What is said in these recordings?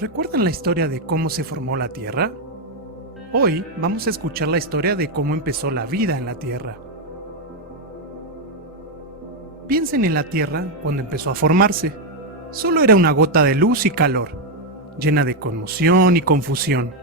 ¿Recuerdan la historia de cómo se formó la Tierra? Hoy vamos a escuchar la historia de cómo empezó la vida en la Tierra. Piensen en la Tierra cuando empezó a formarse. Solo era una gota de luz y calor, llena de conmoción y confusión.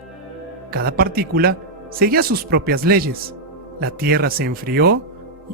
Cada partícula seguía sus propias leyes. La Tierra se enfrió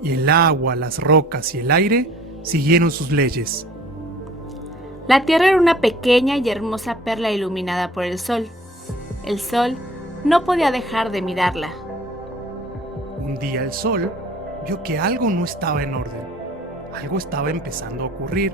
y el agua, las rocas y el aire siguieron sus leyes. La Tierra era una pequeña y hermosa perla iluminada por el sol. El sol no podía dejar de mirarla. Un día el sol vio que algo no estaba en orden. Algo estaba empezando a ocurrir.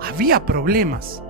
Había problemas.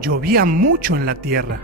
Llovía mucho en la Tierra.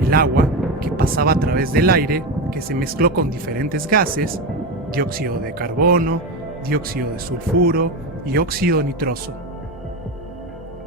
El agua, que pasaba a través del aire, que se mezcló con diferentes gases, dióxido de carbono, dióxido de sulfuro y óxido nitroso.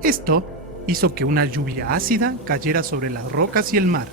Esto hizo que una lluvia ácida cayera sobre las rocas y el mar.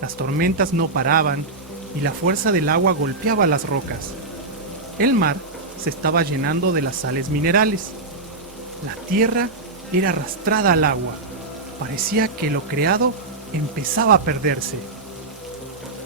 Las tormentas no paraban y la fuerza del agua golpeaba las rocas. El mar se estaba llenando de las sales minerales. La tierra era arrastrada al agua. Parecía que lo creado empezaba a perderse.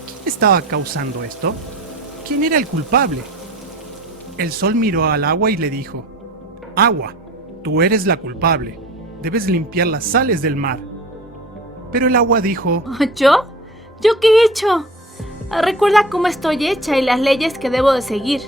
¿Quién estaba causando esto? ¿Quién era el culpable? El sol miró al agua y le dijo: «Agua, tú eres la culpable. Debes limpiar las sales del mar». Pero el agua dijo: ¿Yo? ¿Yo qué he hecho? Recuerda cómo estoy hecha y las leyes que debo de seguir.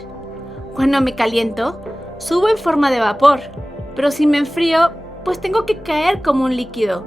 Cuando me caliento, subo en forma de vapor, pero si me enfrío, pues tengo que caer como un líquido,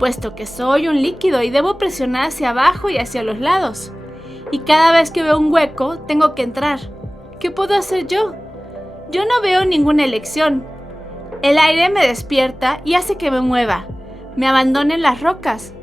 puesto que soy un líquido y debo presionar hacia abajo y hacia los lados. Y cada vez que veo un hueco, tengo que entrar. ¿Qué puedo hacer yo? Yo no veo ninguna elección. El aire me despierta y hace que me mueva. Me abandono en las rocas.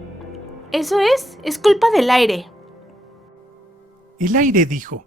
Eso es culpa del aire. El aire dijo: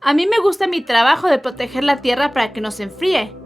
A mí me gusta mi trabajo de proteger la tierra para que no se enfríe,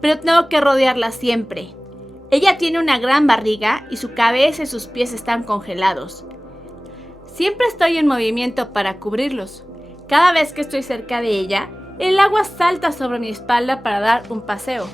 pero tengo que rodearla siempre. Ella tiene una gran barriga y su cabeza y sus pies están congelados. Siempre estoy en movimiento para cubrirlos. Cada vez que estoy cerca de ella, el agua salta sobre mi espalda para dar un paseo.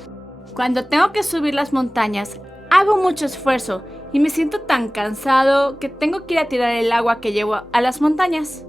Cuando tengo que subir las montañas, hago mucho esfuerzo y me siento tan cansado que tengo que ir a tirar el agua que llevo a las montañas.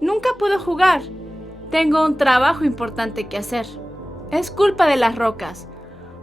Nunca puedo jugar. Tengo un trabajo importante que hacer. Es culpa de las rocas.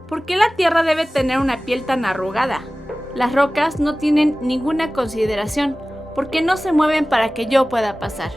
¿Por qué la tierra debe tener una piel tan arrugada? Las rocas no tienen ninguna consideración porque no se mueven para que yo pueda pasar.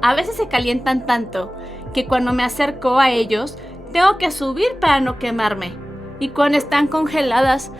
A veces se calientan tanto que cuando me acerco a ellos tengo que subir para no quemarme. Y cuando están congeladas,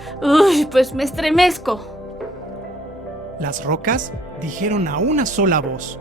pues me estremezco. Las rocas dijeron a una sola voz: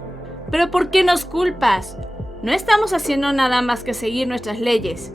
¿Pero por qué nos culpas? No estamos haciendo nada más que seguir nuestras leyes.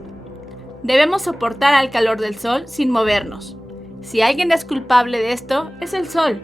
Debemos soportar al calor del sol sin movernos. Si alguien es culpable de esto, es el sol.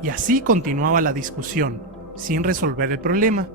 Y así continuaba la discusión, sin resolver el problema.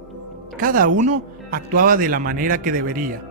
Cada uno actuaba de la manera que debería,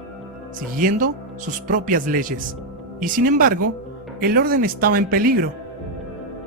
siguiendo sus propias leyes. Y sin embargo, el orden estaba en peligro.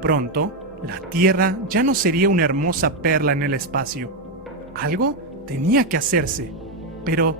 Pronto, la Tierra ya no sería una hermosa perla en el espacio. Algo tenía que hacerse. Pero,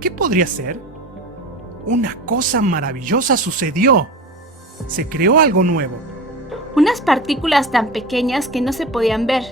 ¿qué podría ser? Una cosa maravillosa sucedió. Se creó algo nuevo. Unas partículas tan pequeñas que no se podían ver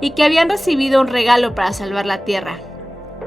y que habían recibido un regalo para salvar la Tierra.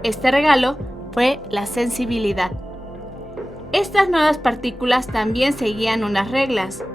Este regalo fue la sensibilidad. Estas nuevas partículas también seguían unas reglas.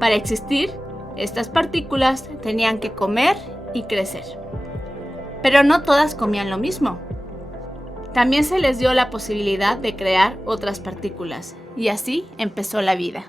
Para existir, estas partículas tenían que comer y crecer. Pero no todas comían lo mismo. También se les dio la posibilidad de crear otras partículas, y así empezó la vida.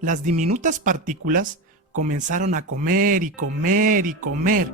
Las diminutas partículas comenzaron a comer y comer y comer,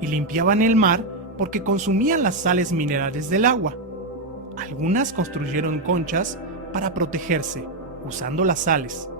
y limpiaban el mar porque consumían las sales minerales del agua. Algunas construyeron conchas para protegerse, usando las sales.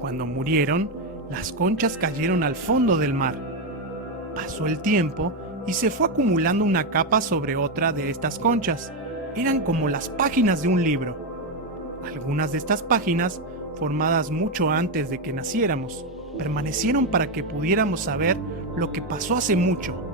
Cuando murieron, las conchas cayeron al fondo del mar. Pasó el tiempo y se fue acumulando una capa sobre otra de estas conchas. Eran como las páginas de un libro. Algunas de estas páginas, formadas mucho antes de que naciéramos, permanecieron para que pudiéramos saber lo que pasó hace mucho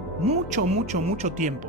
tiempo.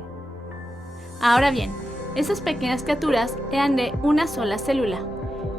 Ahora bien, esas pequeñas criaturas eran de una sola célula.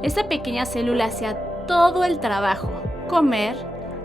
Esa pequeña célula hacía todo el trabajo. comer,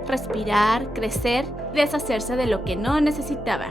respirar, crecer y deshacerse de lo que no necesitaba.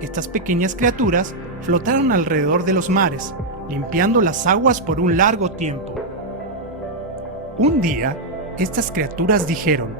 Estas pequeñas criaturas flotaron alrededor de los mares, limpiando las aguas por un largo tiempo. Un día, estas criaturas dijeron: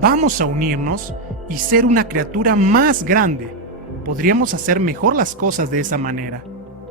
vamos a unirnos y ser una criatura más grande. Podríamos hacer mejor las cosas de esa manera.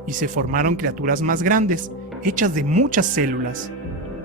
Y se formaron criaturas más grandes, hechas de muchas células.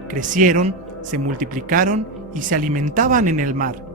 Crecieron, se multiplicaron y se alimentaban en el mar.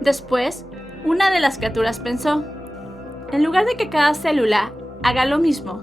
Después, una de las criaturas pensó: en lugar de que cada célula haga lo mismo,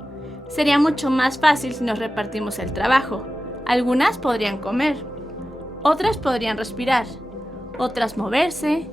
sería mucho más fácil si nos repartimos el trabajo. Algunas podrían comer, otras podrían respirar, otras moverse,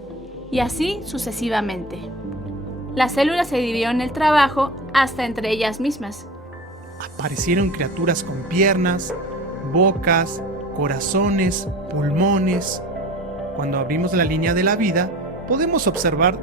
y así sucesivamente. Las células se dividieron el trabajo hasta entre ellas mismas. Aparecieron criaturas con piernas, bocas, corazones, pulmones. Cuando abrimos la línea de la vida, podemos observar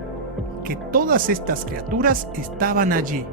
que todas estas criaturas estaban allí.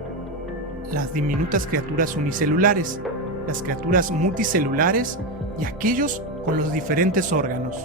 Las diminutas criaturas unicelulares, las criaturas multicelulares y aquellos con los diferentes órganos.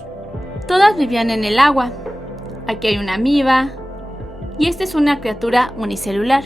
Todas vivían en el agua. Aquí hay una amiba, y esta es una criatura unicelular.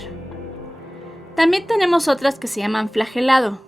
También tenemos otras que se llaman flagelado,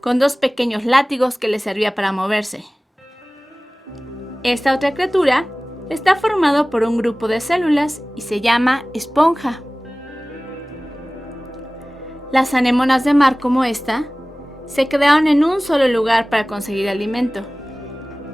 con dos pequeños látigos que les servía para moverse. Esta otra criatura está formado por un grupo de células y se llama esponja. Las anémonas de mar como esta se quedaron en un solo lugar para conseguir alimento.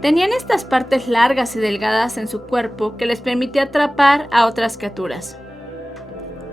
Tenían estas partes largas y delgadas en su cuerpo que les permitía atrapar a otras criaturas.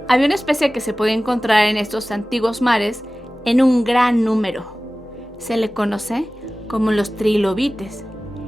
Había una especie que se podía encontrar en estos antiguos mares en un gran número. Se le conoce como los trilobites.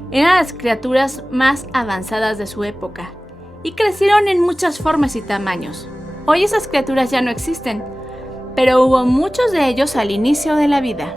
Eran las criaturas más avanzadas de su época y crecieron en muchas formas y tamaños. Hoy esas criaturas ya no existen, pero hubo muchos de ellos al inicio de la vida.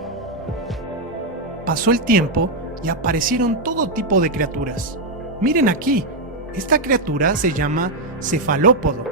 Pasó el tiempo y aparecieron todo tipo de criaturas. Miren aquí, esta criatura se llama cefalópodo.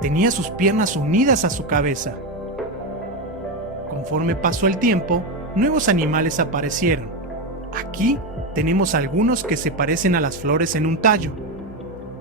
Tenía sus piernas unidas a su cabeza. Conforme pasó el tiempo, nuevos animales aparecieron. Aquí tenemos algunos que se parecen a las flores en un tallo.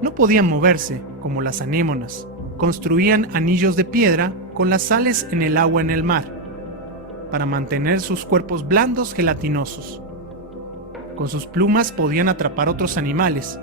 No podían moverse, como las anémonas. Construían anillos de piedra con las sales en el agua en el mar, para mantener sus cuerpos blandos gelatinosos. Con sus plumas podían atrapar otros animales.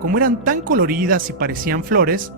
Como eran tan coloridas y parecían flores,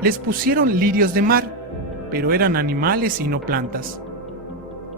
les pusieron lirios de mar, pero eran animales y no plantas.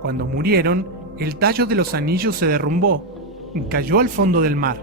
Cuando murieron, el tallo de los anillos se derrumbó y cayó al fondo del mar.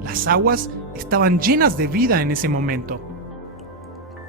Las aguas estaban llenas de vida en ese momento.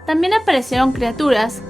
También aparecieron criaturas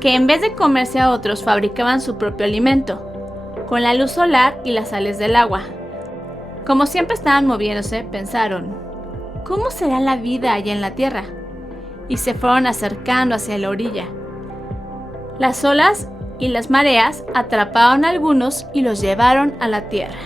que en vez de comerse a otros fabricaban su propio alimento, con la luz solar y las sales del agua. Como siempre estaban moviéndose, pensaron: ¿cómo será la vida allá en la tierra? Y se fueron acercando hacia la orilla. Las olas y las mareas atraparon a algunos y los llevaron a la tierra.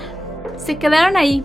Se quedaron ahí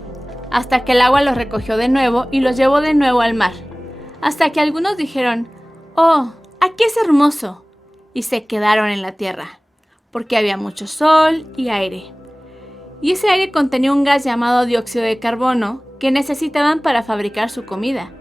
hasta que el agua los recogió de nuevo y los llevó de nuevo al mar, hasta que algunos dijeron: «Oh, aquí es hermoso», y se quedaron en la tierra, porque había mucho sol y aire. Y ese aire contenía un gas llamado dióxido de carbono que necesitaban para fabricar su comida.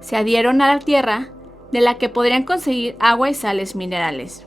Se adhirieron a la tierra, de la que podrían conseguir agua y sales minerales.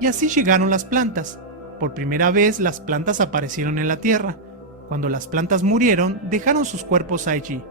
Y así llegaron las plantas. Por primera vez las plantas aparecieron en la tierra. Cuando las plantas murieron, dejaron sus cuerpos allí,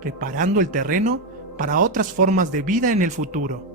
preparando el terreno para otras formas de vida en el futuro.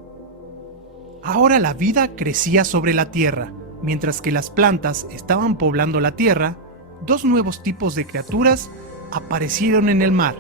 Ahora la vida crecía sobre la tierra. Mientras que las plantas estaban poblando la tierra, dos nuevos tipos de criaturas aparecieron en el mar.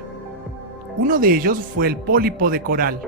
Uno de ellos fue el pólipo de coral,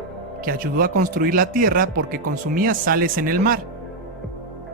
que ayudó a construir la tierra porque consumía sales en el mar.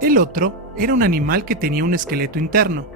El otro era un animal que tenía un esqueleto interno.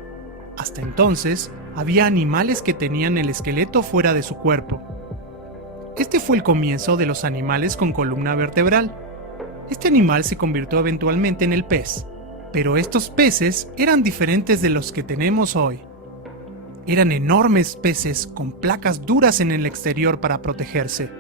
Hasta entonces, había animales que tenían el esqueleto fuera de su cuerpo. Este fue el comienzo de los animales con columna vertebral. Este animal se convirtió eventualmente en el pez. Pero estos peces eran diferentes de los que tenemos hoy. Eran enormes peces con placas duras en el exterior para protegerse.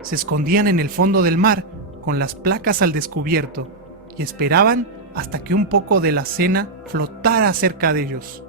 Se escondían en el fondo del mar con las placas al descubierto y esperaban hasta que un poco de la cena flotara cerca de ellos.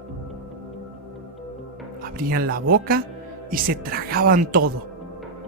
abrían la boca y se tragaban todo.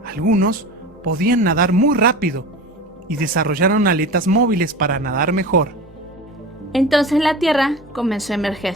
Algunos podían nadar muy rápido y desarrollaron aletas móviles para nadar mejor. Entonces la tierra comenzó a emerger.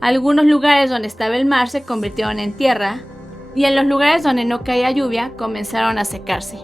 Algunos lugares donde estaba el mar se convirtieron en tierra y en los lugares donde no caía lluvia comenzaron a secarse.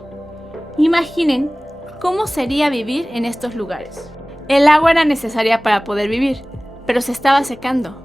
Imaginen cómo sería vivir en estos lugares. El agua era necesaria para poder vivir, pero se estaba secando.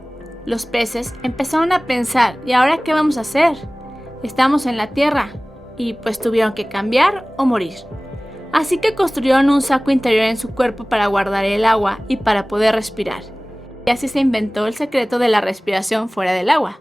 Los peces empezaron a pensar, ¿y ahora qué vamos a hacer? Estamos en la tierra y pues tuvieron que cambiar o morir. Así que construyeron un saco interior en su cuerpo para guardar el agua y para poder respirar. Y así se inventó el secreto de la respiración fuera del agua.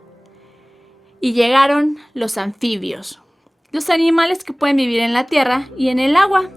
Y llegaron los anfibios, los animales que pueden vivir en la tierra y en el agua.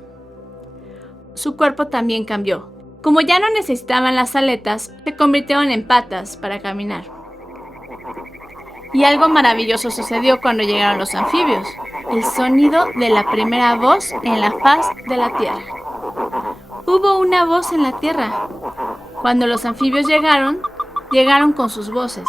Su cuerpo también cambió. Como ya no necesitaban las aletas, se convirtieron en patas para caminar. Y algo maravilloso sucedió cuando llegaron los anfibios: el sonido de la primera voz en la faz de la tierra. Hubo una voz en la tierra. Cuando los anfibios llegaron con sus voces.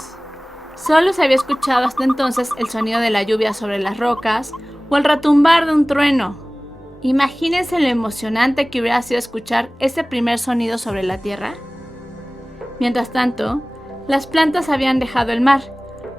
Solo se había escuchado hasta entonces el sonido de la lluvia sobre las rocas o el retumbar de un trueno. Imagínense lo emocionante que hubiera sido escuchar ese primer sonido sobre la tierra. Mientras tanto, las plantas habían dejado el mar,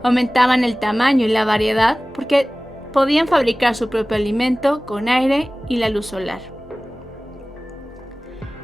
aumentaban el tamaño y la variedad porque podían fabricar su propio alimento con aire y la luz solar.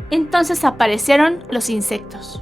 Entonces aparecieron los insectos.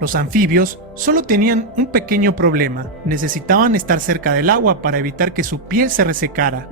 Los anfibios solo tenían un pequeño problema: necesitaban estar cerca del agua para evitar que su piel se resecara.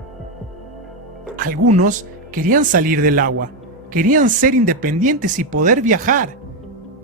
Algunos querían salir del agua, querían ser independientes y poder viajar.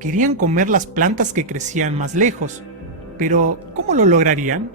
Querían comer las plantas que crecían más lejos. Pero, ¿cómo lo lograrían?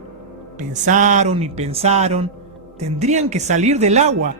Pensaron y pensaron. Tendrían que salir del agua.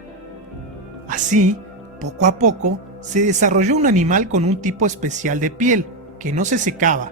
Así, poco a poco, se desarrolló un animal con un tipo especial de piel que no se secaba.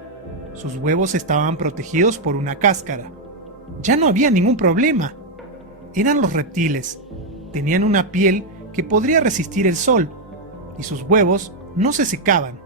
Sus huevos estaban protegidos por una cáscara. Ya no había ningún problema. Eran los reptiles. Tenían una piel que podría resistir el sol y sus huevos no se secaban.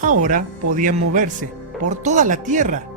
Ahora podían moverse por toda la tierra.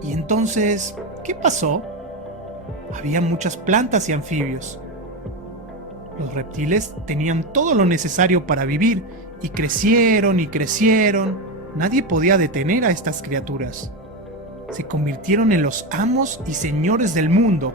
Y entonces, ¿qué pasó? Había muchas plantas y anfibios. Los reptiles tenían todo lo necesario para vivir y crecieron y crecieron. Nadie podía detener a estas criaturas. Se convirtieron en los amos y señores del mundo.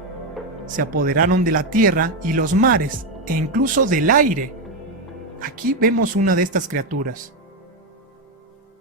Se apoderaron de la tierra y los mares e incluso del aire. Aquí vemos una de estas criaturas.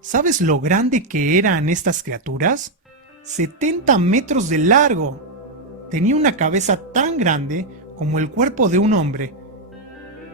¿Sabes lo grande que eran estas criaturas? 70 metros de largo. Tenía una cabeza tan grande como el cuerpo de un hombre.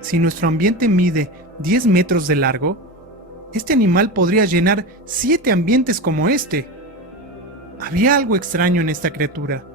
Si nuestro ambiente mide 10 metros de largo, este animal podría llenar 7 ambientes como este. Había algo extraño en esta criatura.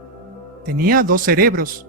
Tenía 2 cerebros,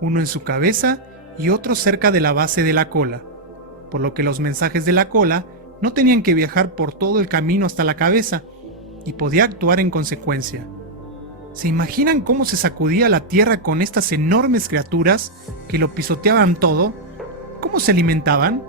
uno en su cabeza y otro cerca de la base de la cola, por lo que los mensajes de la cola no tenían que viajar por todo el camino hasta la cabeza y podía actuar en consecuencia. ¿Se imaginan cómo se sacudía la tierra con estas enormes criaturas que lo pisoteaban todo? ¿Cómo se alimentaban?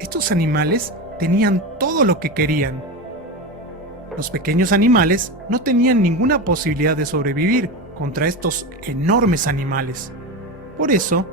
Estos animales tenían todo lo que querían. Los pequeños animales no tenían ninguna posibilidad de sobrevivir contra estos enormes animales. Por eso,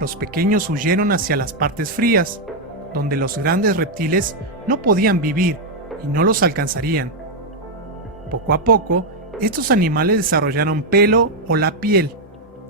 los pequeños huyeron hacia las partes frías, donde los grandes reptiles no podían vivir y no los alcanzarían. Poco a poco, estos animales desarrollaron pelo o la piel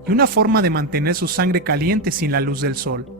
y una forma de mantener su sangre caliente sin la luz del sol.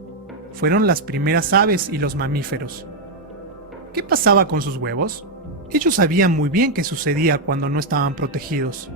Fueron las primeras aves y los mamíferos. ¿Qué pasaba con sus huevos? Ellos sabían muy bien qué sucedía cuando no estaban protegidos,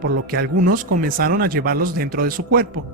por lo que algunos comenzaron a llevarlos dentro de su cuerpo.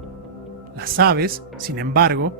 Las aves, sin embargo,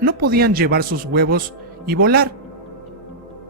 no podían llevar sus huevos y volar,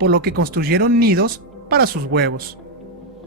por lo que construyeron nidos para sus huevos.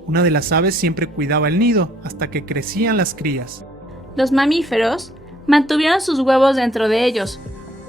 Una de las aves siempre cuidaba el nido hasta que crecían las crías. Los mamíferos mantuvieron sus huevos dentro de ellos.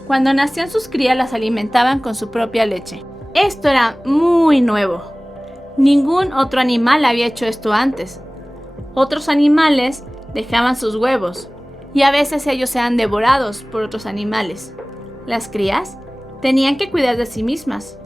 Cuando nacían sus crías las alimentaban con su propia leche. Esto era muy nuevo. Ningún otro animal había hecho esto antes. Otros animales dejaban sus huevos y a veces ellos eran devorados por otros animales. Las crías tenían que cuidar de sí mismas,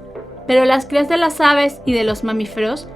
pero las crías de las aves y de los mamíferos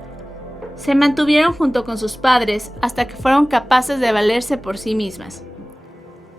Se mantuvieron junto con sus padres hasta que fueron capaces de valerse por sí mismas.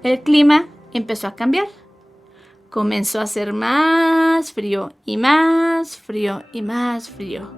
El clima empezó a cambiar. Comenzó a hacer más frío y más frío y más frío.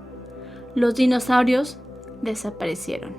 Los dinosaurios desaparecieron.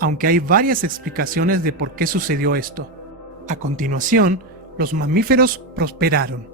Aunque hay varias explicaciones de por qué sucedió esto. A continuación, los mamíferos prosperaron.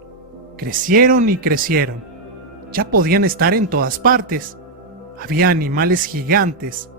Crecieron y crecieron. Ya podían estar en todas partes. Había animales gigantes,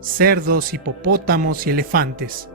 cerdos, hipopótamos y elefantes.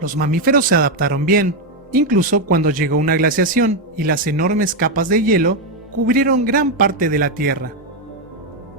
Los mamíferos se adaptaron bien, incluso cuando llegó una glaciación y las enormes capas de hielo cubrieron gran parte de la Tierra.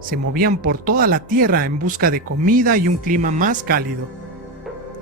Se movían por toda la Tierra en busca de comida y un clima más cálido.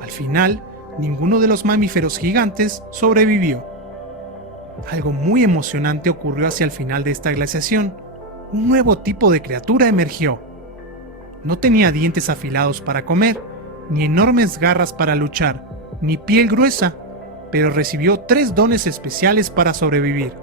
Al final, ninguno de los mamíferos gigantes sobrevivió. Algo muy emocionante ocurrió hacia el final de esta glaciación. Un nuevo tipo de criatura emergió. No tenía dientes afilados para comer, ni enormes garras para luchar, ni piel gruesa, pero recibió 3 dones especiales para sobrevivir.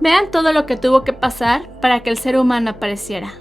Vean todo lo que tuvo que pasar para que el ser humano apareciera.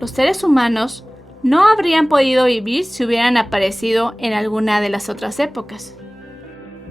Los seres humanos no habrían podido vivir si hubieran aparecido en alguna de las otras épocas.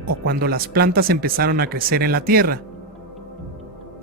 O cuando las plantas empezaron a crecer en la tierra.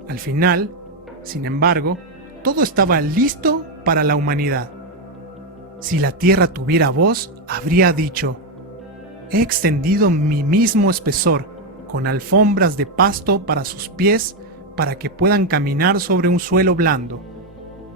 Al final, sin embargo, todo estaba listo para la humanidad. Si la tierra tuviera voz, habría dicho: he extendido mi mismo espesor, con alfombras de pasto para sus pies, para que puedan caminar sobre un suelo blando.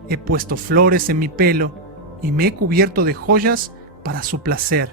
He puesto flores en mi pelo, y me he cubierto de joyas para su placer.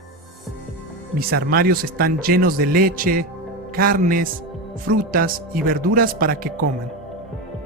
Mis armarios están llenos de leche, carnes, frutas y verduras para que coman.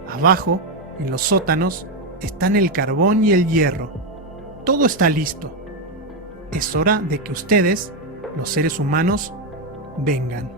Abajo, en los sótanos, están el carbón y el hierro. Todo está listo. Es hora de que ustedes, los seres humanos, vengan.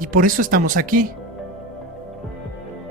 Y por eso estamos aquí.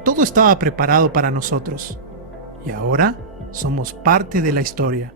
Todo estaba preparado para nosotros. Y ahora somos parte de la historia.